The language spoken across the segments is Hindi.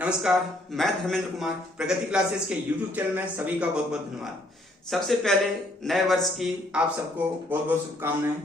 नमस्कार, मैं धर्मेंद्र कुमार प्रगति क्लासेस के YouTube चैनल में सभी का बहुत बहुत धन्यवाद। सबसे पहले नए वर्ष की आप सबको बहुत बहुत शुभकामनाएं।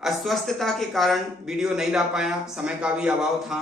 अस्वस्थता के कारण वीडियो नहीं ला पाया, समय का भी अभाव था,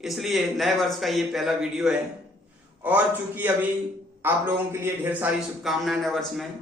इसलिए नए वर्ष का ये पहला वीडियो है। और चूंकि अभी आप लोगों के लिए ढेर सारी शुभकामनाएं नए वर्ष में,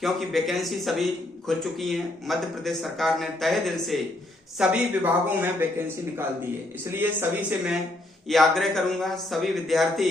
क्योंकि वैकेंसी सभी खुल चुकी हैं। मध्य प्रदेश सरकार ने तहे दिल से सभी विभागों में वैकेंसी निकाल दी है, इसलिए सभी से मैं ये आग्रह करूंगा, सभी विद्यार्थी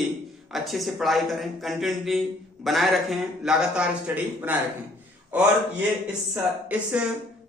अच्छे से पढ़ाई करें, कंटिन्यूटी बनाए रखें, लगातार स्टडी बनाए रखें। और ये इस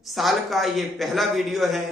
साल का ये पहला वीडियो है।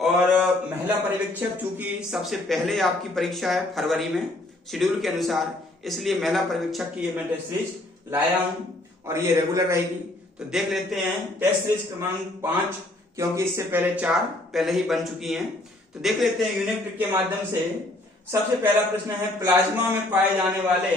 और महिला पर्यवेक्षक चूंकि सबसे पहले आपकी परीक्षा है फरवरी में शेड्यूल के अनुसार, इसलिए महिला पर्यवेक्षक की ये मैं टेस्ट सीरीज लाया हूं और ये रेगुलर रहेगी। तो देख लेते हैं टेस्ट सीरीज क्रमांक 5, क्योंकि इससे पहले 4 पहले ही बन चुकी हैं। तो देख लेते हैं यूनिक ट्रिक के माध्यम से। सबसे पहला प्रश्न है, प्लाज्मा में पाए जाने वाले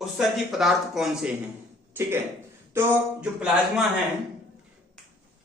उत्सर्जी पदार्थ कौन से हैं? ठीक है, तो जो प्लाज्मा है,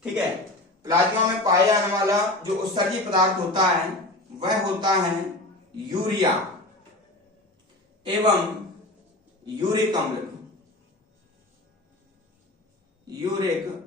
ठीक है, प्लाज्मा में पाया जाने वाला जो उत्सर्जी पदार्थ होता है वह होता है यूरिया एवं यूरिक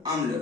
अम्ल।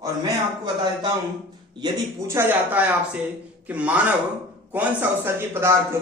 और मैं आपको बता देता हूं, यदि पूछा जाता है आपसे कि मानव कौन सा उत्सर्जी पदार्थ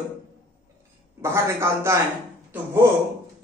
बाहर निकालता है, तो वो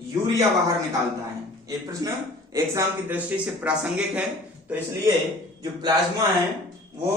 यूरिया बाहर निकालता है। ये प्रश्न एग्जाम की दृष्टि से प्रासंगिक है, तो इसलिए जो प्लाज्मा है वो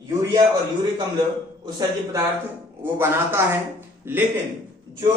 यूरिया और यूरिक अम्ल उत्सर्जी पदार्थ वो बनाता है, लेकिन जो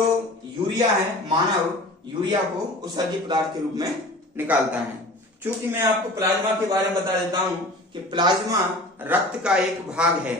यूरिया है मानव यूरिया को उत्सर्जी पदार्थ के रूप में निकालता है। चूंकि मैं आपको प्लाज्मा के बारे में बता देता हूं कि प्लाज्मा रक्त का एक भाग है,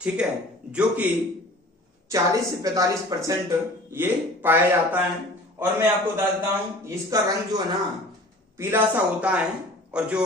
ठीक है, जो कि 40 से 45% ये पाया जाता है। और मैं आपको बता देता हूं, इसका रंग जो है ना पीला सा होता है, और जो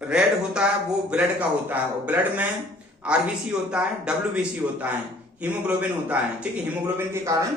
रेड होता है वो ब्लड का होता है। और ब्लड में आरबीसी होता है, डब्ल्यूबीसी होता है, हीमोग्लोबिन होता है, ठीक है। हीमोग्लोबिन के कारण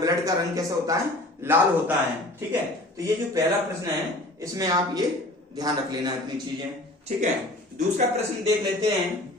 ब्लड का रंग कैसा होता है? लाल होता है, ठीक है। तो ये जो पहला प्रश्न है इसमें आप ये ध्यान रख लेना इतनी चीजें, ठीक है। दूसरा प्रश्न देख लेते हैं।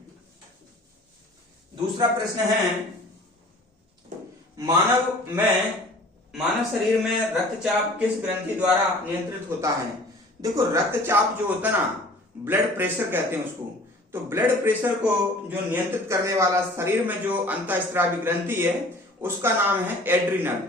दूसरा प्रश्न है, मानव शरीर में रक्तचाप किस ग्रंथि द्वारा नियंत्रित होता है? देखो, रक्तचाप जो होता है ना, ब्लड प्रेशर कहते हैं उसको। तो ब्लड प्रेशर को जो नियंत्रित करने वाला शरीर में जो अंतःस्रावी ग्रंथि है उसका नाम है एड्रिनल,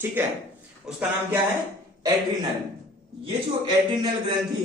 ठीक है। उसका नाम क्या है? एड्रिनल। ये जो एड्रिनल ग्रंथि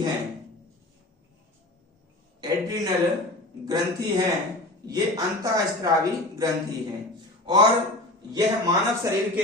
है ये अंतःस्रावी ग्रंथि है, और यह मानव शरीर के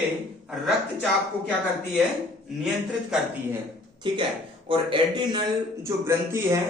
रक्तचाप को क्या करती है? नियंत्रित करती है, ठीक है। और एड्रिनल जो ग्रंथि है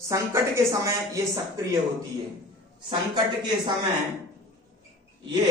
संकट के समय ये सक्रिय होती है। संकट के समय ये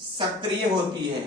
सक्रिय होती है,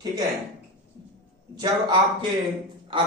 ठीक है। जब आप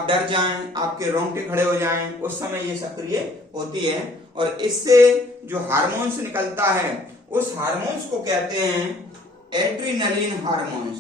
डर जाएं, आपके रोंगटे खड़े हो जाएं, उस समय ये सक्रिय होती है। और इससे जो हार्मोन्स निकलता है उस हार्मोन्स को कहते हैं एड्रिनलिन हार्मोन्स।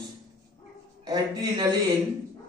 एड्रिनलिन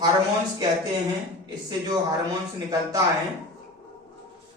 हार्मोन्स कहते हैं। इससे जो हार्मोन्स निकलता है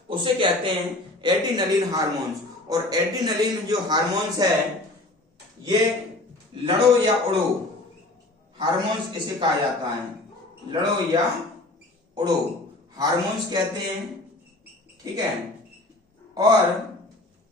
उसे कहते हैं एड्रिनलिन हार्मोन्स। और एड्रिनलिन जो हार्मोन्स है ये लड़ो या उड़ो हार्मोन्स इसे कहा जाता है। लड़ो या उड़ो हार्मोन्स कहते हैं, ठीक है। और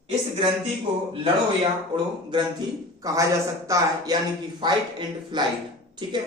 इस ग्रंथि को लड़ो या उड़ो ग्रंथि कहा जा सकता है, यानी कि फाइट एंड फ्लाइट, ठीक है।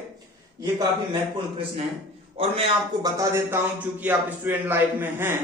ये काफी महत्वपूर्ण प्रश्न है। और मैं आपको बता देता हूं, चूंकि आप स्टूडेंट लाइफ में हैं,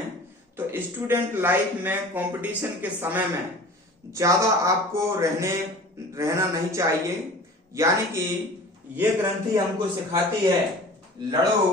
तो स्टूडेंट लाइफ में कंपटीशन के समय में ज्यादा आपको रहना नहीं चाहिए। यानी कि ये ग्रंथि हमको सिखाती है लड़ो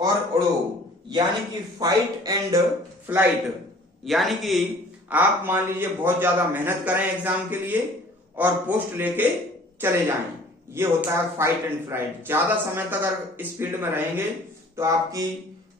और उड़ो, यानी कि फाइट एंड फ्लाइट। यानी कि आप मान लीजिए बहुत ज्यादा मेहनत करें एग्जाम के लिए और पोस्ट लेके चले जाएं, ये होता है फाइट एंड फ्लाइट। ज्यादा समय तक अगर इस फील्ड में रहेंगे तो आपकी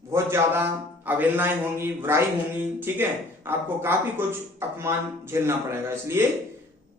बहुत ज्यादा अवहेलनाएं होंगी, बुराई होंगी, ठीक है। आपको काफी कुछ अपमान झेलना पड़ेगा, इसलिए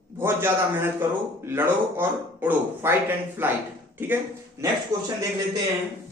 बहुत ज्यादा मेहनत करो, लड़ो और उड़ो, फाइट एंड फ्लाइट, ठीक है। नेक्स्ट क्वेश्चन देख लेते हैं।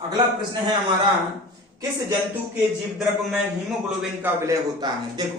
अगला प्रश्न है हमारा, किस जंतु के जीवद्रव्य में हीमोग्लोबिन का विलय होता है? देखो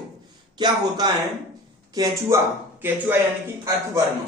क्या होता है, केंचुआ केचुआ यानी कि अर्थवर्म।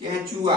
केचुआ,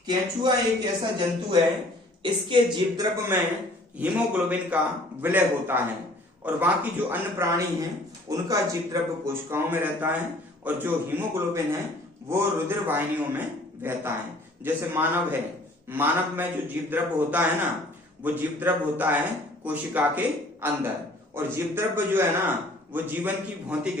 केचुआ एक ऐसा जंतु है, इसके जीवद्रव्य में हीमोग्लोबिन का विलय होता है और बाकी जो अन्य प्राणी हैं उनका जीवद्रव्य कोशिकाओं में रहता है और जो हीमोग्लोबिन है वो रुधिर वाहिनियों में बहता है। जैसे मानव है, मानव में जो जीवद्रव्य होता है ना, वो जीवद्रव्य होता है कोशिका के अंदर और जीवद्रव्य जो है ना वो जीवन की भौतिक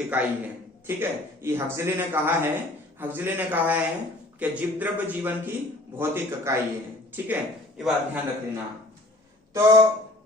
इकाई है। ठीक है, ये हक्सले ने कहा है कि जीवद्रव्य जीवन की भौतिक इकाई है। ठीक है, ये बात ध्यान रख लेना। तो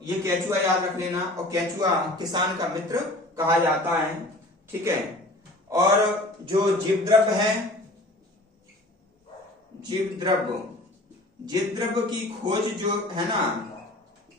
ये केचुआ याद रख लेना और केचुआ किसान का मित्र कहा जाता है। ठीक है, और जो जीवद्रव्य है, जीवद्रव्य की खोज जो है ना,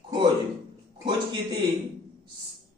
खोज की थी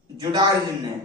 जुडार्जिन ने।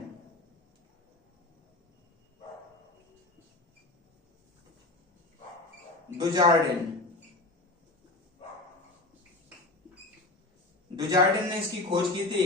डुजार्डिन ने इसकी खोज की थी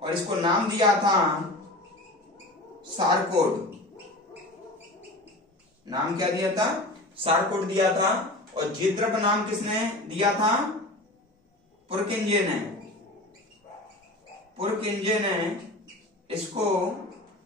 और इसको नाम दिया था सारकोड। नाम क्या दिया था? सारकोड दिया था। और जीवद्रव्य नाम किसने दिया था? पुरकिंजे ने इसको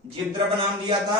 जीवद्रव्य नाम दिया था।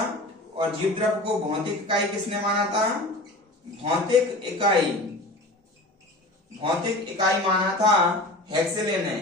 और जीवद्रव्य को भौतिक इकाई किसने माना था? भौतिक इकाई माना था हेक्सले ने।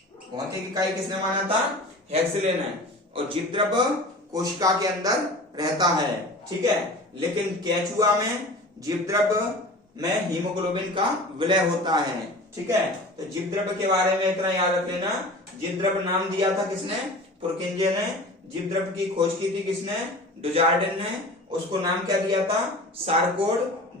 भौतिक इकाई किसने माना था? हेक्सले ने। और जीवद्रव्य कोशिका के अंदर रहता है। ठीक है, लेकिन केचुआ में जीवद्रव्य में हीमोग्लोबिन का विलय होता है। ठीक है, तो जीवद्रव्य के बारे में इतना याद रख लेना। जीवद्रव्य नाम दिया था किसने? पुरकिंजे ने। जीवद्रव्य की खोज की थी किसने? डुजार्डिन ने। उसको नाम क्या दिया था? सारकोड।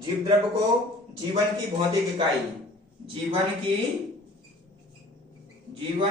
जीवद्रव्य को जीवन की भौतिक इकाई, जीवन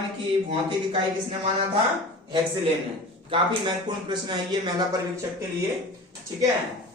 की भौतिक इकाई किसने माना था? हेक्सले ने। काफी महत्वपूर्ण प्रश्न है ये महिला पर्यवेक्षक के लिए। ठीक है,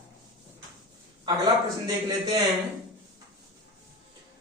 अगला प्रश्न देख लेते हैं।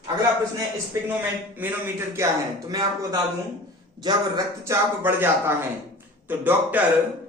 अगला प्रश्न है स्पिग्नोमेनोमीटर क्या है? तो मैं आपको बता दूं, जब रक्तचाप बढ़ जाता है तो डॉक्टर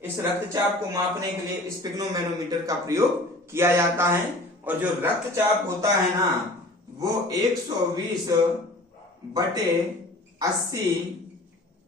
इस रक्तचाप को मापने के लिए स्पिग्नोमेनोमीटर का प्रयोग किया जाता है। और जो रक्तचाप होता है ना वो 120/80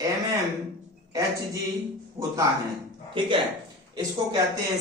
mmHg होता है। ठीक है, इसको कहते हैं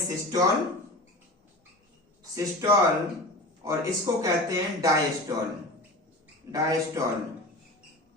सिस्टोल और इसको कहते हैं डायस्टोल।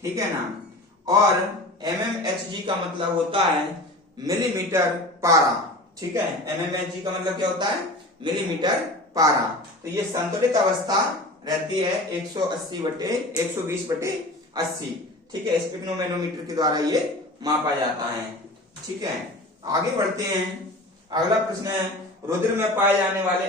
ठीक है ना। और mmHg का मतलब होता है मिलीमीटर पारा। ठीक है, mmHg का मतलब क्या होता है? मिलीमीटर पारा। तो ये संतुलित अवस्था रहती है 120/80। ठीक है, स्पिग्नोमेनोमीटर के द्वारा ये मापा जाता है। ठीक है, आगे बढ़ते हैं। अगला प्रश्न है रुधिर में पाए जाने वाले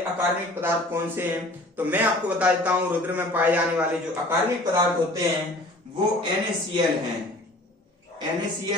अकार्बनिक पदार्थ कौन से हैं? तो मैं आपको बता देता हूं, रुधिर में पाए जाने वाले जो अकार्बनिक पदार्थ होते हैं वो NaCl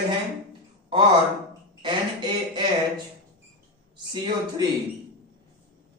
हैं और NaHCO3।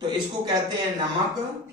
तो इसको कहते हैं नमक,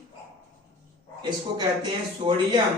इसको कहते हैं सोडियम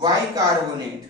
बाइकार्बोनेट।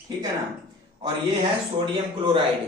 ठीक है ना। और ये है सोडियम क्लोराइड।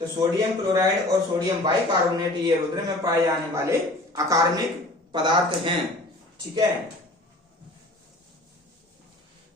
तो सोडियम क्लोराइड और सोडियम बाइकार्बोनेट ये रुधिर में पाए जाने वाले अकार्बनिक पदार्थ हैं। ठीक है,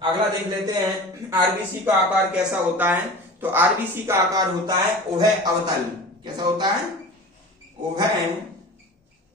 अगला देख लेते हैं आरबीसी का आकार कैसा होता है? तो आरबीसी का आकार होता है उभय अवतल। कैसा होता है? उभय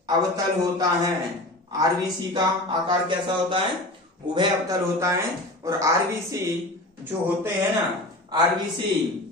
अवतल होता है। आरबीसी का आकार कैसा होता है? उभय अवतल होता है। और आरबीसी जो होते हैं ना, आरबीसी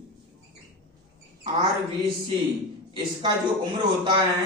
इसका जो उम्र होता है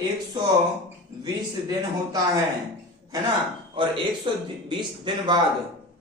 120 दिन होता है ना। और 120 दिन बाद,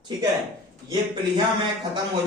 ठीक है, ये प्लीहा में खत्म हो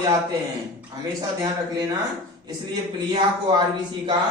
जाते हैं। हमेशा ध्यान रख लेना। इसलिए प्लीहा को आरबीसी का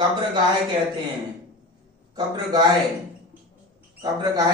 कब्रगाह कहते हैं। कब्रगाह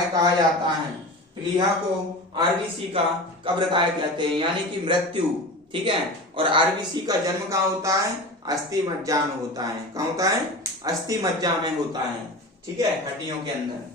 कहा जाता है। प्लीहा को आरबीसी का कब्रगाह कहते हैं, यानी कि मृत्यु। ठीक है, और आरबीसी का जन्म कहाँ होता है? अस्थि मज्जा में होता है। कहाँ होता है? अस्थि मज्जा में होता है। ठीक है, हड्डियों के अंदर।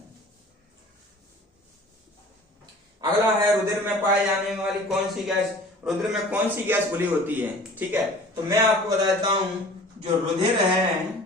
अगला है रुधिर में पाए जाने वाली कौन सी गैस, रुधिर में कौन सी गैस घुली होती है। ठीक है, तो मैं आपको बता देता हूं, जो रुधिर है,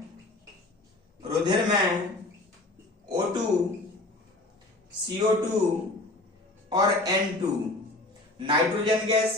रुधिर में O2, CO2 और N2, nitrogen gas,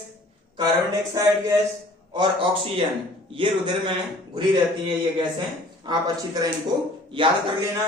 carbon dioxide gas और ऑक्सीजन, ये रुधिर में घुली रहती है। ये गैस है, आप अच्छी तरह इनको याद कर लेना।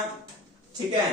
ठीक है,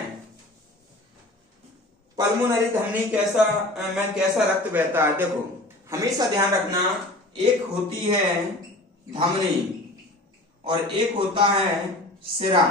पल्मोनरी धमनी कैसा रक्त बहता है। देखो हमेशा ध्यान रखना, एक होती है धमनी और एक होता है सिरा।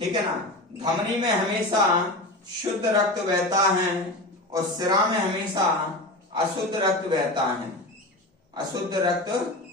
ठीक है ना, धमनी में हमेशा शुद्ध रक्त बहता है और सिरा में हमेशा अशुद्ध रक्त बहता है, अशुद्ध रक्त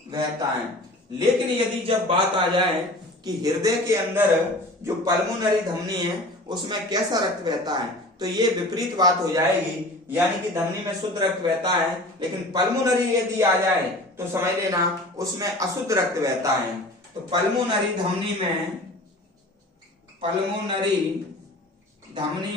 बहता है। लेकिन यदि जब बात आ जाए कि हृदय के अंदर जो पल्मोनरी धमनी है उसमें कैसा रक्त बहता है, तो ये विपरीत बात हो जाएगी, यानी कि धमनी में शुद्ध रक्त बहता है, लेकिन पल्मोनरी यदि आ जाए तो समझ लेना उसमें अशुद्ध रक्त बहता है। तो पल्मोनरी धमनी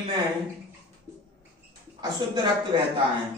में अशुद्ध रक्त बहता है,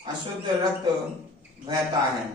अशुद्ध रक्त बहता है।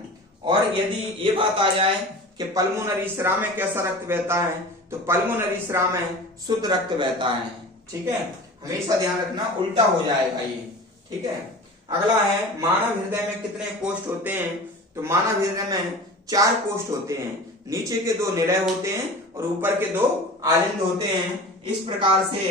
और यदि ये बात आ जाए कि पल्मोनरी सिरा में कैसा रक्त बहता है, तो पल्मोनरी सिरा में शुद्ध रक्त बहता है। ठीक है, हमेशा ध्यान रखना, उल्टा हो जाएगा ये। ठीक है, अगला है मानव हृदय में कितने कोष्ठ होते हैं। तो मानव हृदय में 4 कोष्ठ होते हैं, नीचे के 2 निलय होते हैं और ऊपर के 2 आलिंद होते हैं। इस प्रकार से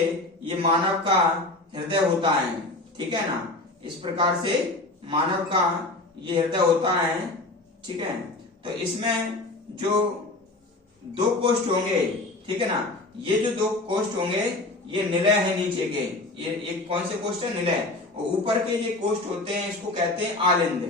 ये मानव का हृदय होता है। ठीक है ना, इस प्रकार से मानव का ये हृदय होता है। ठीक है, तो इसमें जो 2 कोष्ठ होंगे, ठीक है ना, ये जो 2 कोष्ठ होंगे ये निलय है नीचे के, ये एक कौन से कोष्ठ है, निलय, और ऊपर के ये कोष्ठ होते हैं इसको कहते हैं आलिंद।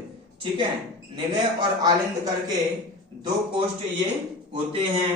ठीक है, निलय और आलिंद करके 2 कोष्ठ ये होते हैं,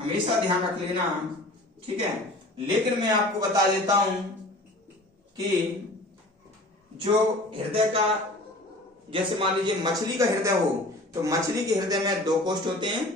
हमेशा ध्यान रख लेना। ठीक है, लेकिन मैं आपको बता देता हूं कि जो हृदय का, जैसे मान लीजिए मछली का हृदय हो, तो मछली के हृदय में 2 कोष्ठ होते हैं,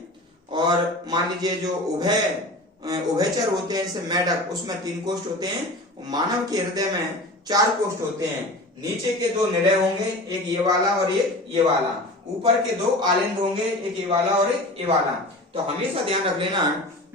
और मान लीजिए जो उभयचर होते हैं जैसे मेढक, उसमें 3 कोष्ठ होते हैं। मानव के हृदय में 4 कोष्ठ होते हैं, नीचे के 2 निलय होंगे, एक ये वाला और एक ये वाला, ऊपर के 2 आलिंद होंगे, एक ये वाला और एक ये वाला। तो हमेशा ध्यान रख लेना,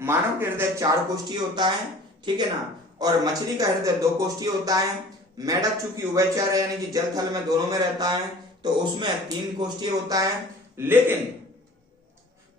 मानव के हृदय 4 कोष्ठीय होता है। ठीक है ना, और मछली का हृदय 2 कोष्ठीय होता है। मेढक चूंकि उभयचर है, यानी कि जल थल में दोनों में रहता है, तो उसमें 3 कोष्ठीय होता है। लेकिन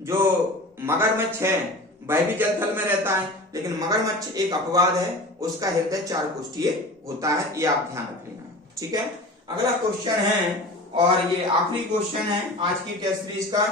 जो मगरमच्छ है वह भी जल थल में रहता है, लेकिन मगरमच्छ एक अपवाद है, उसका हृदय 4 कोष्ठीय होता है, ये आप ध्यान रख लेना। ठीक है, अगला क्वेश्चन है, और ये आखिरी क्वेश्चन है आज की टेस्ट सीरीज का।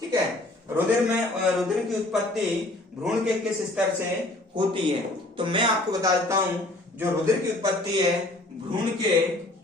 ठीक है, रुधिर की उत्पत्ति भ्रूण के किस स्तर से होती है। तो मैं आपको बता देता हूं, जो रुधिर की उत्पत्ति है भ्रूण के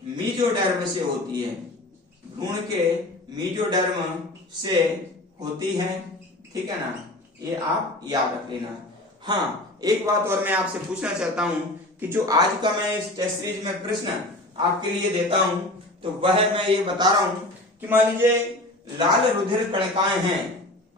मीजोडर्म से होती है, भ्रूण के मीजोडर्म से होती है। ठीक है ना, ये आप याद रख लेना। हाँ, एक बात और मैं आपसे पूछना चाहता हूं कि जो आज का मैं इस टेस्ट सीरीज में प्रश्न आपके लिए देता हूं, तो वह मैं ये बता रहा हूं कि मान लीजिए लाल रुधिर कणिकाएं हैं,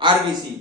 आरबीसी,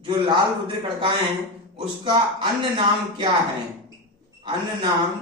जो लाल रुधिर कणिकाएं हैं उसका अन्य नाम क्या है, अन्य नाम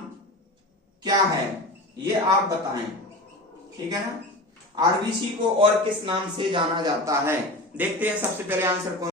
क्या है, ये आप बताएं। ठीक है ना, आरबीसी को और किस नाम से जाना जाता है। देखते हैं सबसे पहले आंसर कौन